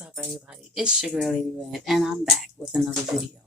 What's up, everybody? It's your girl, Lady Red, and I'm back with another video.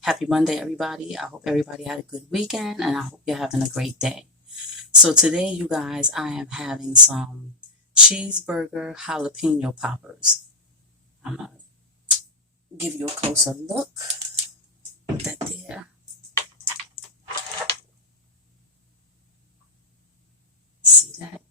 Happy Monday, everybody. I hope everybody had a good weekend, and I hope you're having a great day. So today, you guys, I am having some cheeseburger jalapeno poppers. I'm going to give you a closer look. Put that there. See that?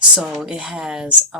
So it has,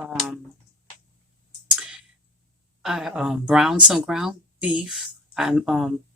I browned some ground beef. I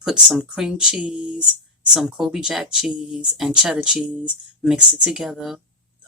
put some cream cheese, some Kobe Jack cheese, and cheddar cheese, mixed it together.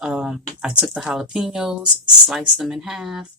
I took the jalapenos, sliced them in half,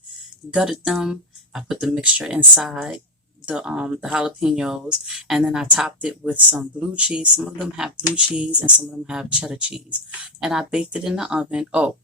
gutted them. I put the mixture inside the jalapenos, and then I topped it with some blue cheese. Some of them have blue cheese, and some of them have cheddar cheese. And I baked it in the oven. Oh,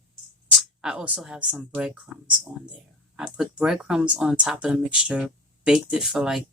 I also have some breadcrumbs on there. I put breadcrumbs on top of the mixture, baked it for like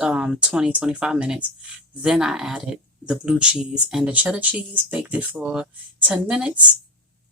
20-25 minutes. Then I added the blue cheese and the cheddar cheese, baked it for 10 minutes,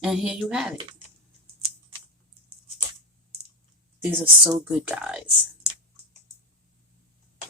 and here you have it. These are so good, guys.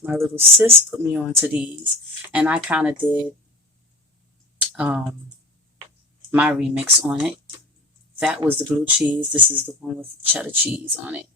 My little sis put me onto these, and I kind of did my remix on it. That was the blue cheese. This is the one with cheddar cheese on it.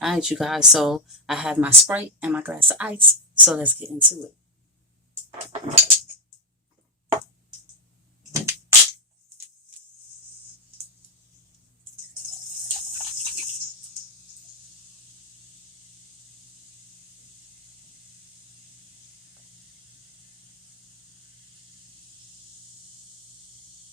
All right, you guys. So I have my Sprite and my glass of ice. So let's get into it.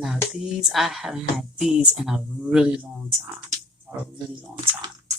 Now these, I haven't had these in a really long time.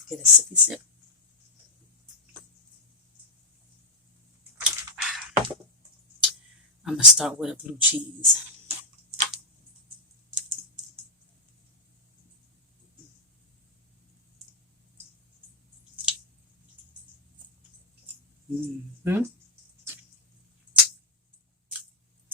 Get a sippy sip. I'm going to start with a blue cheese.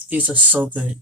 These are so good.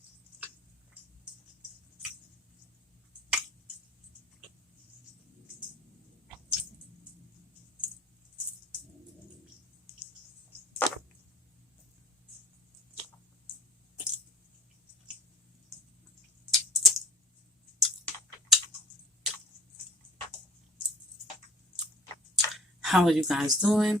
How are you guys doing?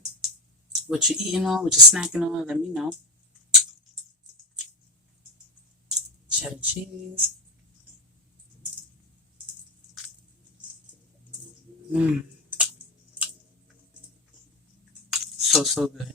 What you eating on? What you snacking on? Let me know. Cheddar cheese. So good.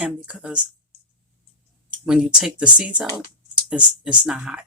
And because when you take the seeds out, it's not hot.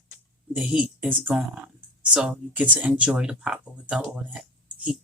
The heat is gone. So you get to enjoy the popper without all that heat.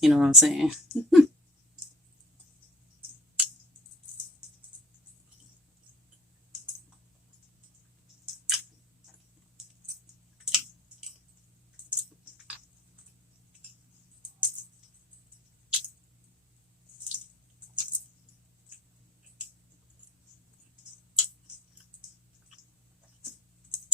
You know what I'm saying?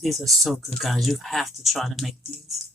These are so good, guys. You have to try to make these.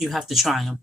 You have to try them.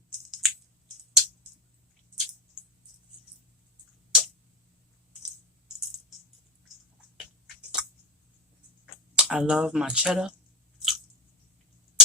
I love my cheddar,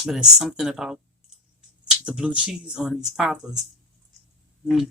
but it's something about the blue cheese on these poppers. Mm.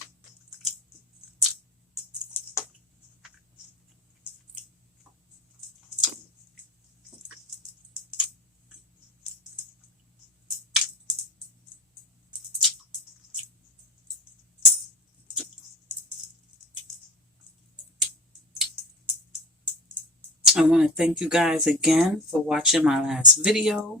I want to thank you guys again for watching my last video.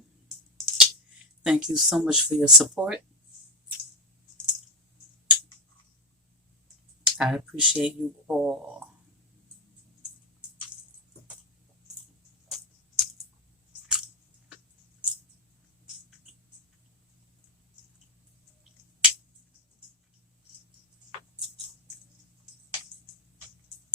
Thank you so much for your support. I appreciate you all.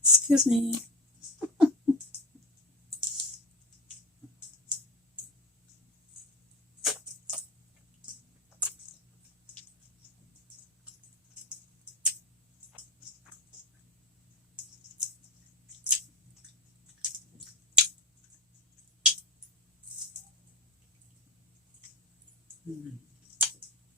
Excuse me.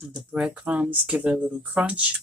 The breadcrumbs give it a little crunch.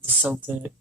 It's so good.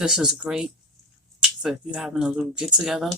This is great for if you're having a little get together.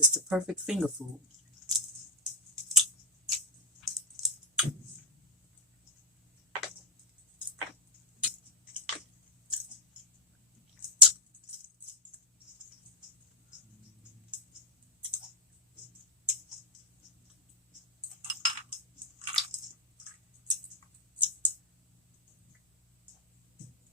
It's the perfect finger food.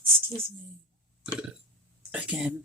Excuse me. Again.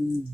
Mm.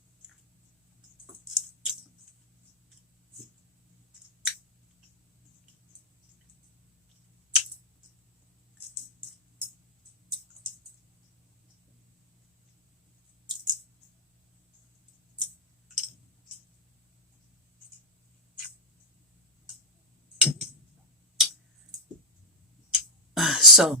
So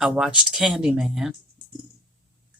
I watched Candyman,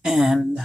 and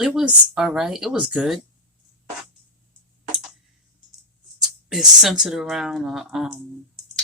it was all right. It was good. It's centered around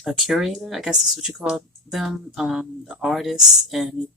a curator. I guess that's what you call them, the artist, and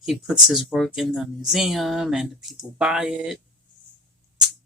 he puts his work in the museum, and the people buy it.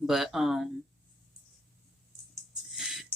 But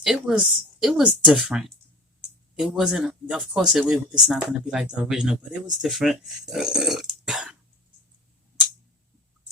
it was different. It wasn't. Of course, it's not going to be like the original, but it was different.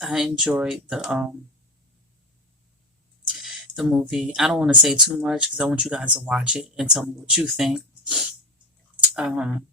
I enjoyed the movie. I don't want to say too much because I want you guys to watch it and tell me what you think. Um,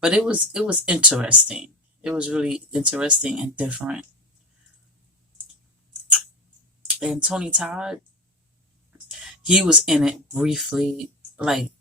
but it was interesting. It was really interesting and different. And Tony Todd, he was in it briefly, like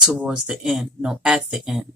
towards the end. No, at the end.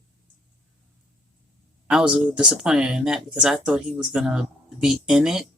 I was a little disappointed in that because I thought he was gonna be in it.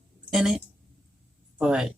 But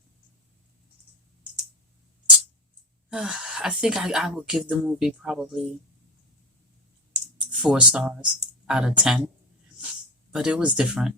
I think I would give the movie probably 4 stars out of 10. But it was different.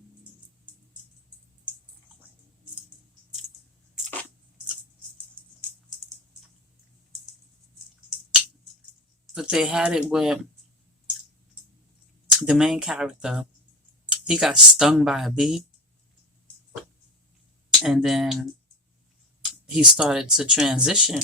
But they had it where the main character, he got stung by a bee, and then he started to transition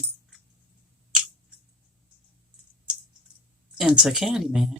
into Candyman.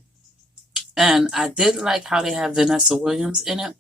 And I did like how they have Vanessa Williams in it,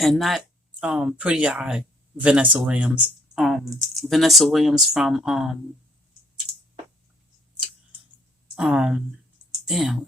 and not Pretty Eye Vanessa Williams. Vanessa Williams from um damn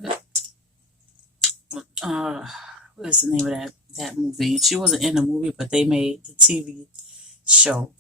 uh what is the name of that movie? She wasn't in the movie, but they made the TV show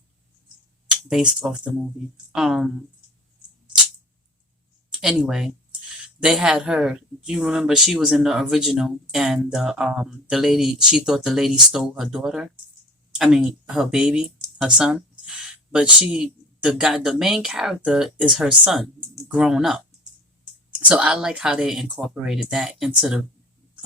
based off the movie. Anyway, they had her. Do you remember she was in the original, and the lady, she thought the lady stole her daughter. I mean her baby, her son. But the main character is her son, grown up. So I like how they incorporated that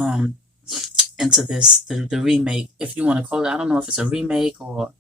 um into the remake, if you want to call it. I don't know if it's a remake or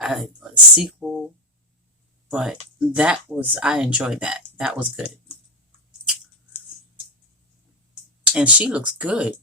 a sequel, but I enjoyed that. That was good, and she looks good.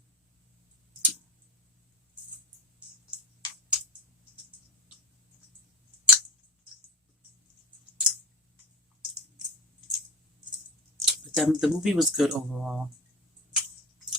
The movie was good overall.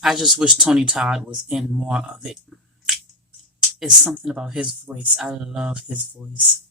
I just wish Tony Todd was in more of it. It's something about his voice. I love his voice.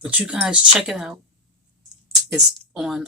But you guys check it out. It's on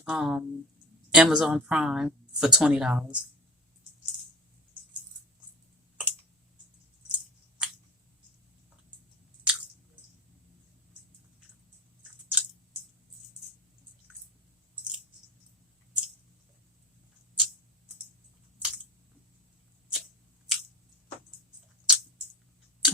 Amazon Prime for $20.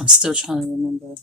I'm still trying to remember.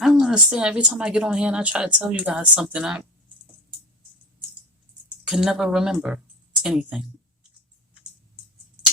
I don't understand. Every time I get on here and I try to tell you guys something, I can never remember anything.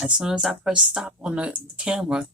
As soon as I press stop on the camera,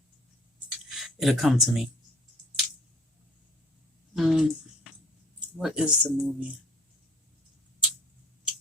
it'll come to me. What is the movie?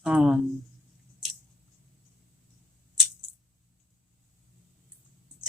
Dang,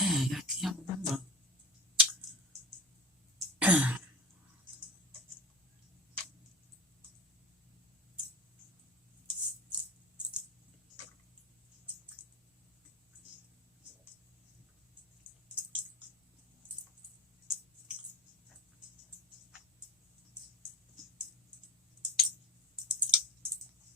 I can't remember.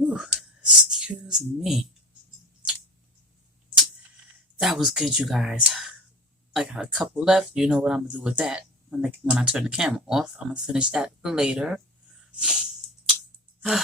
Ooh, excuse me. That was good, you guys. I got a couple left. You know what I'm gonna do with that when I turn the camera off. I'm gonna finish that later. But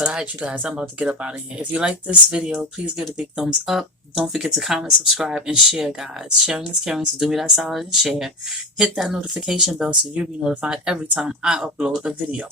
alright, you guys, I'm about to get up out of here. If you like this video, please give it a big thumbs up. Don't forget to comment, subscribe, and share, guys. Sharing is caring, so do me that solid and share. Hit that notification bell so you'll be notified every time I upload a video.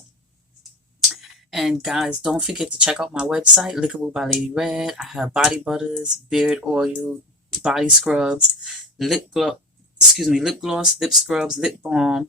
And guys, don't forget to check out my website, Lickable by Lady Red. I have body butters, beard oil, body scrubs, lip gloss, lip scrubs, lip balm,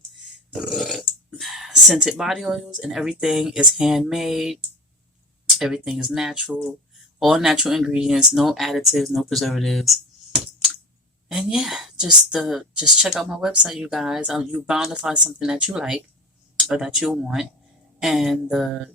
scented body oils, and everything is handmade. Everything is natural, all natural ingredients, no additives, no preservatives. And yeah, just check out my website, you guys. You're bound to find something that you like or that you want. And the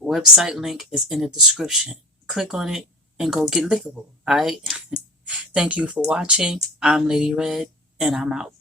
website link is in the description. Click on it and go get lickable. All right. Thank you for watching. I'm Lady Red, and I'm out.